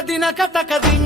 దినక తకదిం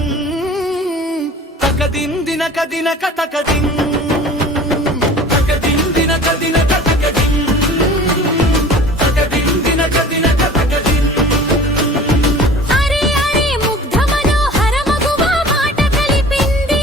తకదిం దినక దినక తకదిం తకదిం దినక దినక తకదిం తకదిం దినక దినక తకదిం అరే అరే ముగ్ధ మనోహర మగువా మాట కలిపింది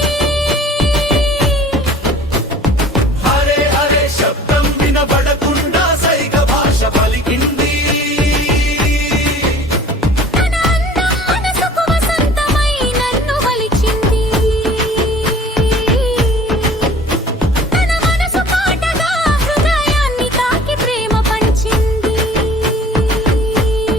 అరే అరే శబ్దం వినబడకుండా సైగ భాష పలికింది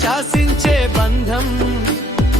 శాసించే బంధం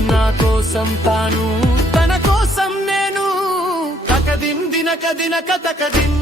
నా కోసం తాను తన కోసం నేను తకదిం దినక దినక తకదిం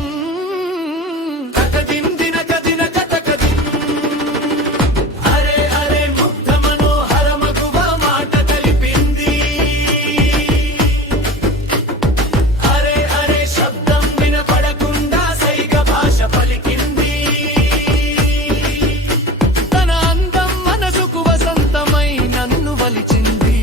తకదిం దినక దినక తకదిం అరే అరే ముగ్ధ మనోహర మగువా మాట కలిపింది అరే అరే శబ్దం వినపడకుండా సైగ భాష పలికింది తన అందం మనసుకు వసంతమై నన్ను వలిచింది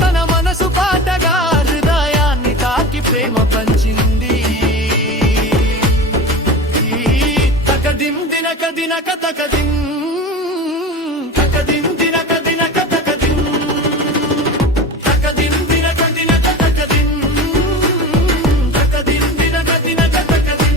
తన మనసు పాటగా హృదయాన్ని తాకి ప్రేమ పంచింది తకదిం దినక దినక తకదిం తకదిం దినక దినక తకదిం తకదిం దినక దినక తకదిం తకదిం దినక దినక తకదిం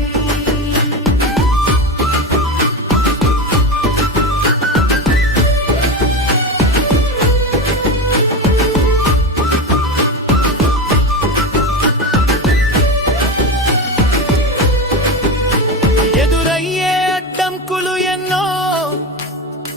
ఎదురయ్యే అడ్డంకులు ఎన్నో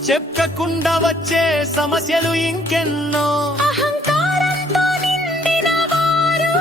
చెప్పకుండా వచ్చే సమస్యలు ఇంకెన్నో అహంకారంతో నిండిన వారు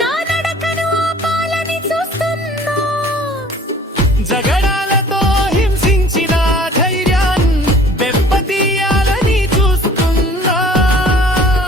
నా నడకను ఆపాలని చూస్తున్నా జగడాలతో హింసించిన ధైర్యాన్ని దెబ్బతీయాలని చూస్తున్నా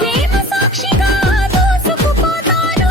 ప్రేమ సాక్షిగా దూసుకుపోతాను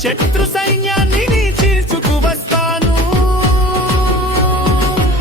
శత్రు సైన్యాన్ని చీల్చుకు వస్తాను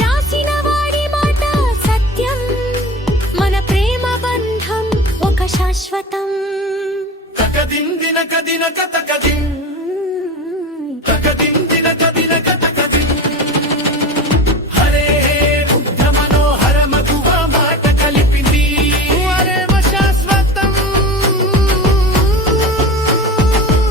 రాసిన వాడి మాట సత్యం మన ప్రేమ బంధం ఒక శాశ్వతం తకదిం దినక దినక తకదిం